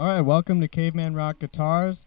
Alright, welcome to Caveman Rock Guitars.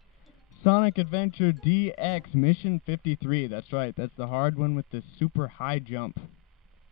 Sonic Adventure DX Mission 53. That's right, that's the hard one with the super high jump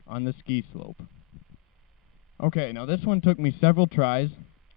on the ski slope. Okay, now this one took me several tries.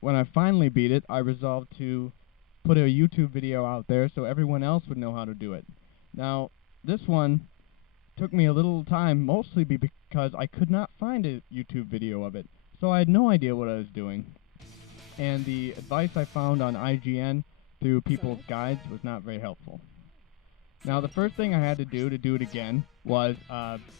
When I finally beat it, I resolved to put a YouTube video out there so everyone else would know how to do it. Now, this one took me a little time, mostly because I could not find a YouTube video of it. So I had no idea what I was doing. And the advice I found on IGN through people's guides was not very helpful. Now the first thing I had to do it again was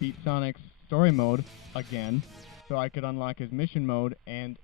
beat Sonic's story mode again so I could unlock his mission mode, and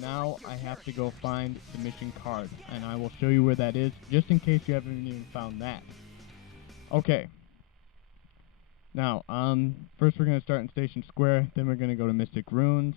now I have to go find the mission card, and I will show you where that is just in case you haven't even found that. Okay. Now, first we're going to start in Station Square, then we're going to go to Mystic Ruins,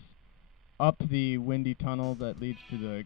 up the windy tunnel that leads to the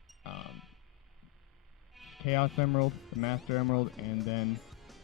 Chaos Emerald, the Master Emerald, and then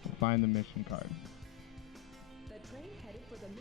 we'll find the mission card.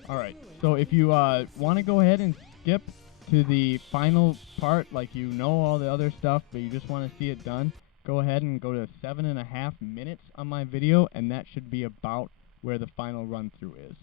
Alright, so if you want to go ahead and skip to the final part, like you know all the other stuff, but you just want to see it done, go ahead and go to 7.5 minutes on my video, and that should be about where the final run-through is.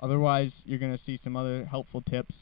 Otherwise, you're going to see some other helpful tips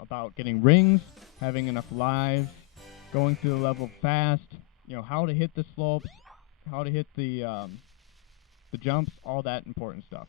about getting rings, having enough lives, going through the level fast, you know, how to hit the slopes, how to hit the jumps, all that important stuff.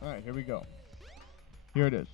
Alright, here we go. Here it is.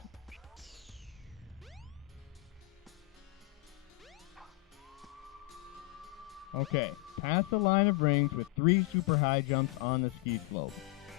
Okay, pass the line of rings with 3 super high jumps on the ski slope.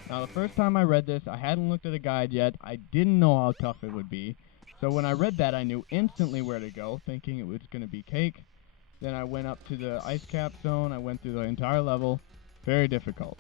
Now the first time I read this, I hadn't looked at a guide yet. I didn't know how tough it would be. So when I read that, I knew instantly where to go, thinking it was going to be cake. Then I went up to the Icecap zone. I went through the entire level. Very difficult.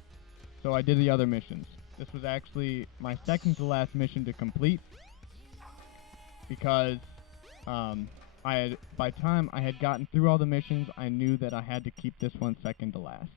So I did the other missions. This was actually my second to last mission to complete, because by time I had gotten through all the missions, I knew that I had to keep this one second to last.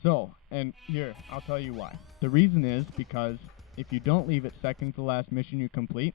So, and here, I'll tell you why. The reason is because if you don't leave it second to last mission you complete,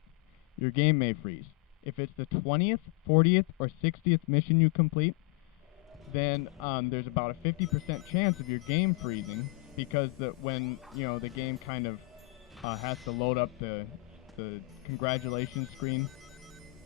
your game may freeze. If it's the 20th, 40th, or 60th mission you complete, then there's about a 50% chance of your game freezing, because when the game kind of has to load up the congratulations screen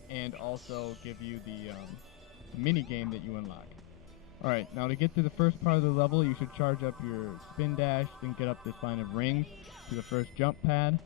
and also give you the mini game that you unlock. Alright, now to get to the first part of the level, you should charge up your spin dash, then get up this line of rings to the first jump pad,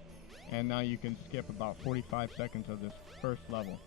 and now you can skip about 45 seconds of this first level.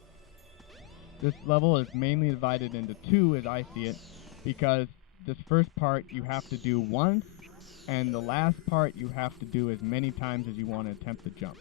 This level is mainly divided into 2 as I see it, because this first part you have to do once, and the last part you have to do as many times as you want to attempt the jump.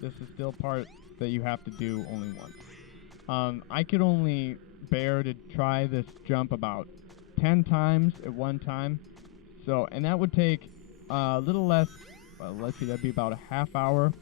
This is still part that you have to do only once. I could only bear to try this jump about 10 times at one time, and that would take a little less, well, let's see, that'd be about a half hour.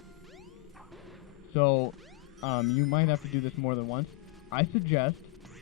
So you might have to do this more than once. I suggest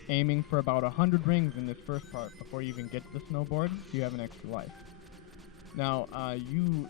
aiming for about 100 rings in this first part before you even get to the snowboard, so you have an extra life. Now,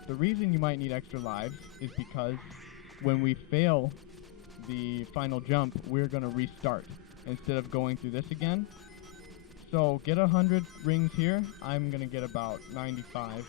the reason you might need extra lives is because when we fail the final jump, we're going to restart instead of going through this again. So get 100 rings here. I'm going to get about 95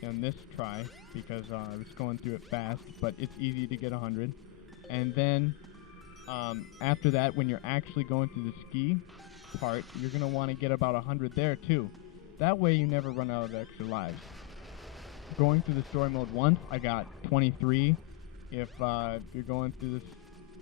in this try because I was going through it fast, but it's easy to get 100. And then after that, when you're actually going through the ski part, you're going to want to get about 100 there too. That way you never run out of extra lives. Going through the story mode once, I got 23. If you're going through this,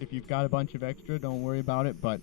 if you've got a bunch of extra, don't worry about it. But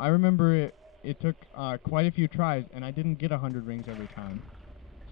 I remember it took quite a few tries, and I didn't get 100 rings every time.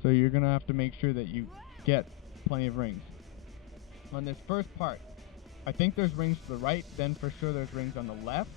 So you're going to have to make sure that you get plenty of rings. On this first part, I think there's rings to the right, then for sure there's rings on the left.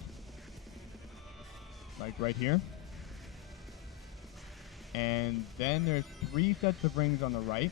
Like right here. And then there's 3 sets of rings on the right.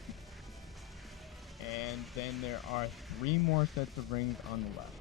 And then there are 3 more sets of rings on the left.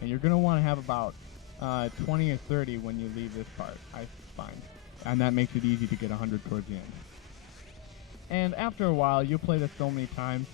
And you're going to want to have about 20 or 30 when you leave this part, I find. and that makes it easy to get 100 towards the end. And after a while, you'll play this so many times,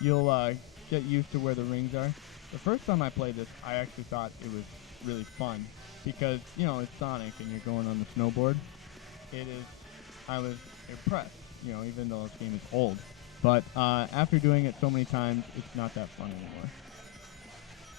you'll get used to where the rings are. The first time I played this, I actually thought it was really fun because, you know, it's Sonic and you're going on the snowboard. I was impressed, you know, even though this game is old. But after doing it so many times, it's not that fun anymore.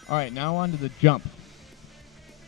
Alright, now on to the jumps.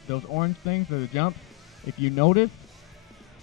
Those orange things are the jumps. If you notice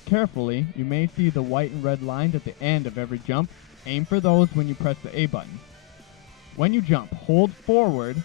carefully, you may see the white and red lines at the end of every jump. Aim for those when you press the A button. When you jump, hold forward.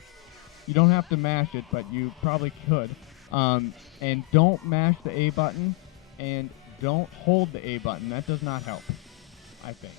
You don't have to mash it, but you probably could. And don't mash the A button, and don't hold the A button. That does not help, I think.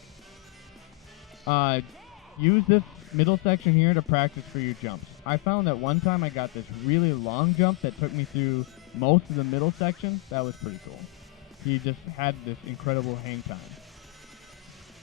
Use this middle section here to practice for your jumps. I found that one time I got this really long jump that took me through most of the middle section. That was pretty cool. He just had this incredible hang time.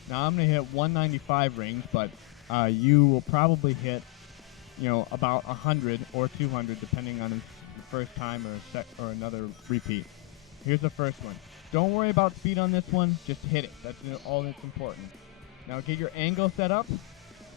Now I'm going to hit 195 rings, but you will probably hit, you know, about 100 or 200 depending on his first time or another repeat. Here's the first one. Don't worry about speed on this one, just hit it. That's all that's important. Now get your angle set up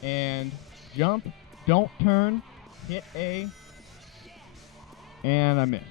and jump. Don't turn. Hit A. And I missed.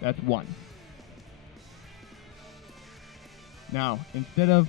That's 1. Now, instead of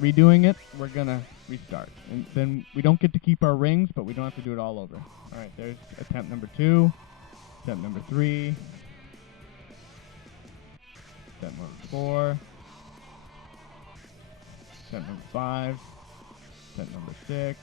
redoing it, we're going to restart. And then we don't get to keep our rings, but we don't have to do it all over. Alright, there's attempt number 2, attempt number 3, attempt number 4, attempt number 5, attempt number 6,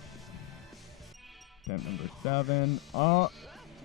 attempt number 7, oh,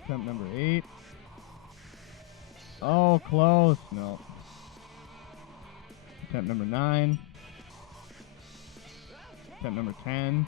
attempt number 8, oh, close, no, attempt number 9, attempt number 10,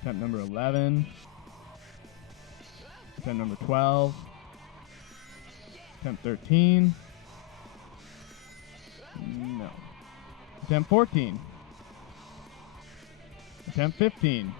attempt number 11, attempt number 12, attempt 13, no, attempt 14, attempt 15,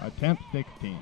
attempt 16,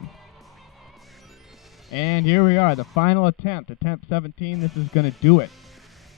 and here we are, the final attempt, attempt 17. This is going to do it.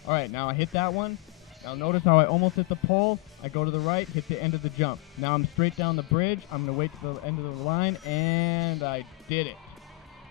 Alright, now I hit that one. Now notice how I almost hit the pole. I go to the right, hit the end of the jump. Now I'm straight down the bridge. I'm going to wait to the end of the line, and I did it.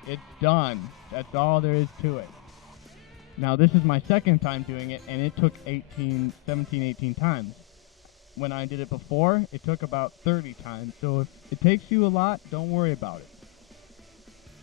It's done. That's all there is to it. Now this is my second time doing it, and it took 17, 18 times. When I did it before, it took about 30 times. So if it takes you a lot, don't worry about it.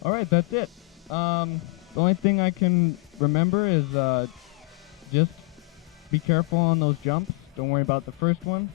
Alright, that's it. The only thing I can remember is just be careful on those jumps. Don't worry about the first one.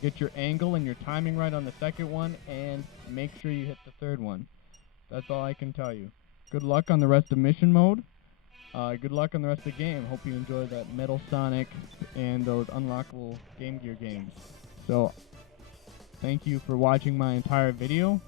Get your angle and your timing right on the second one, and make sure you hit the third one. That's all I can tell you. Good luck on the rest of mission mode. Good luck on the rest of the game. Hope you enjoy that Metal Sonic and those unlockable Game Gear games. So, thank you for watching my entire video.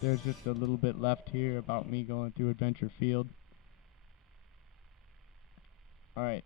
There's just a little bit left here about me going through Adventure Field. Alright,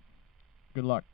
good luck.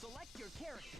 Select your character.